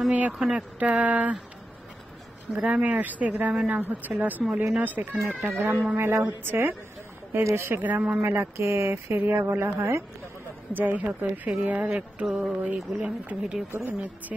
আমি এখন একটা গ্রামে আসছি। গ্রামের নাম হচ্ছে লস মলিনস। এখানে একটা গ্রাম্য মেলা হচ্ছে। এই দেশে গ্রাম্য মেলাকে ফেরিয়া বলা হয়। যাই হোক, ওই ফেরিয়ার একটু এইগুলো আমি একটু ভিডিও করে নিচ্ছি,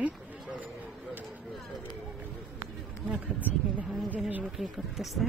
দেখাচ্ছি কি ধরনের জিনিস বিক্রি করতেছে।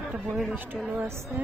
একটা বইয়ের স্টলও আছে।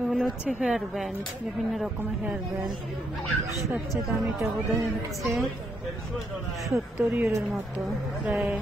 এগুলো হচ্ছে হেয়ার ব্যান্ড, বিভিন্ন রকমের হেয়ার ব্যান্ড। সবচেয়ে দামিটা বোধহয় হচ্ছে 70 ইউরোর মতো, প্রায়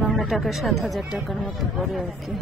বাংলা টাকা 7,000 টাকার মতো পড়ে আর কি।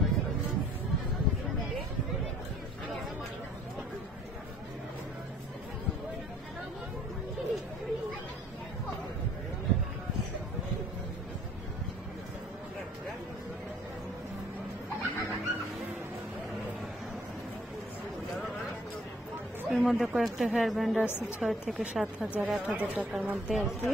এর মধ্যে কয়েকটা হেয়ার ব্যান্ড আছে 6 থেকে 7,000 8,000 টাকার মধ্যে আর কি।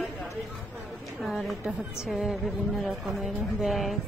আর এটা হচ্ছে বিভিন্ন রকমের ব্যাগ,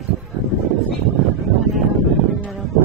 বিভিন্ন রকম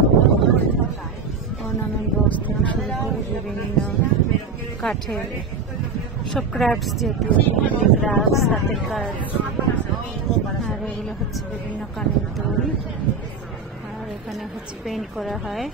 অর্নামেন্ট বক্স থেকে শুরু করে বিভিন্ন কাঠের সব ক্রাফটস জাতীয় ক্রাফটস, হাতের কাজ। আর এগুলো হচ্ছে বিভিন্ন কানের দুল। আর এখানে হচ্ছে পেইন্ট করা হয়।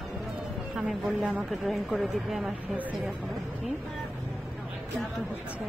আমি বললে আমাকে ড্রয়িং করে দিবে আমার ফেস এরকম আর কি। এটা হচ্ছে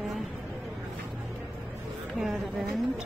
হেয়ার ব্যান্ড।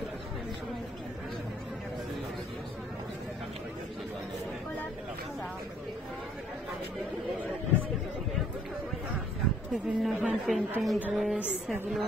বিভিন্ন হ্যান্ড পেন্টিং ড্রেস, এগুলো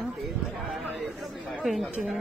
পেন্টিং,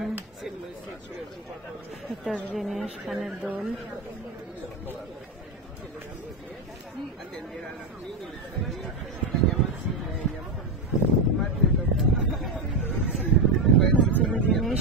এটার জিনিস, কানের দোল।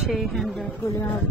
সেই হ্যান্ডব্যাগগুলি আমার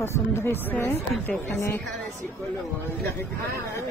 পছন্দ হয়েছে, কিন্তু এখানে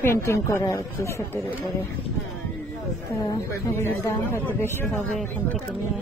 পেন্টিং করা আর কি সুতের উপরে। তো এগুলোর দাম হয়তো বেশি হবে, এখান থেকে নিয়ে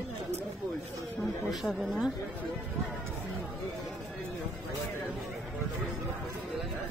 পোষাবে না।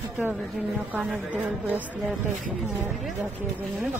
এটা বিভিন্ন কানের দোল, ব্রেসলেট, জাতীয় জিনিস।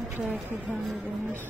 এটা একই ধরনের জিনিস।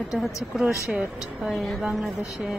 এটা হচ্ছে ক্রোশেট, হয় বাংলাদেশে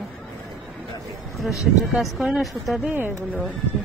ক্রোশেটের কাজ করে না সুতা দিয়ে, এগুলো আর কি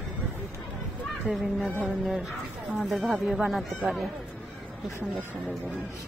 বিভিন্ন ধরনের আমাদের ভাবিও বানাতে পারে, খুব সুন্দর সুন্দর জিনিস।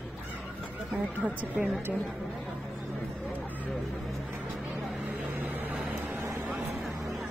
আর এটা হচ্ছে পেন্টিং,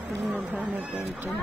বিভিন্ন ধরনের পেন্টিং।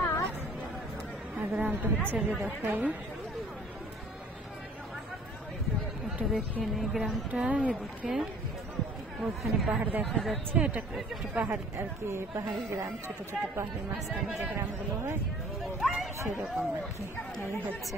আর গ্রামটা হচ্ছে যে দেখাই, এটা দেখিয়ে নেই গ্রামটা। এদিকে ওখানে পাহাড় দেখা যাচ্ছে, এটা একটু পাহাড় আর কি, পাহাড়ি গ্রাম, ছোট ছোট পাহাড়ের মাঝখানে যে গ্রামগুলো হয় সেরকম আর কি। এই হচ্ছে,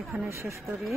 এখানে শেষ করি।